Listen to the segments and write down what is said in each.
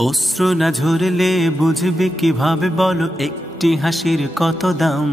অশ্রু না ঝরলে বুঝবে কিভাবে বলো একটি হাসির কত দাম।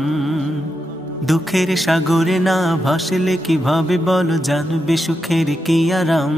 দুঃখের সাগরে না ভাসলে কিভাবে বলো জানবে সুখের কি আরাম।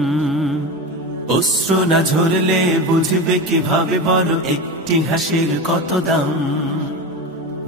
অশ্রু না ঝরলে বুঝবে কিভাবে বলো একটি হাসির কত দাম।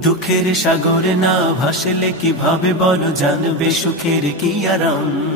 দুঃখের সাগরে না ভাসলে কিভাবে বলো জানবে সুখের কি আরাম।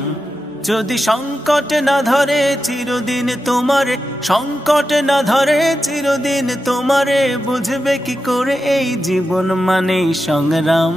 যদি সংকট না ধরে চিরদিন তোমারে, সংকট না ধরে চিরদিন তোমারে, বুঝবে কি করে এই জীবন মানেই সংগ্রাম।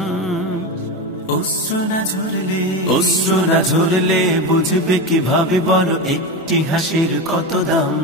অশ্রু না ঝরলে বুঝবে কিভাবে বলো একটি হাসির কত দাম।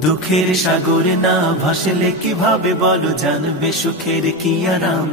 দুঃখের সাগরে না ভাসলে কিভাবে বলো জানবে সুখের কি আরাম।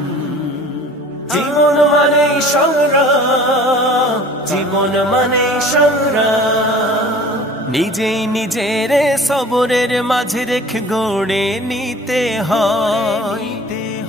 জীবন মানেই সংগ্রাম, জীবন মানেই সংগ্রাম। নিজেই নিজের সবরের মাঝে রেখে গড়ে নিতে হয়।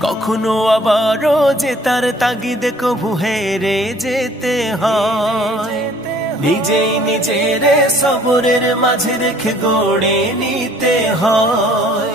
কখনো আবারও যে তার তাগিদে কভু হেরে যেতে হয়। নিজেই নিজের সবরের মাঝে রেখে গড়ে নিতে হয়।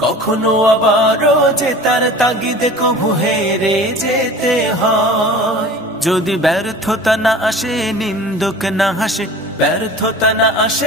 কখনো আবারও যে তার তাগিদে কভু হেরে যেতে হয়। যদি ব্যর্থতা না আসে নিন্দুক না হাসে, ব্যর্থতা না আসে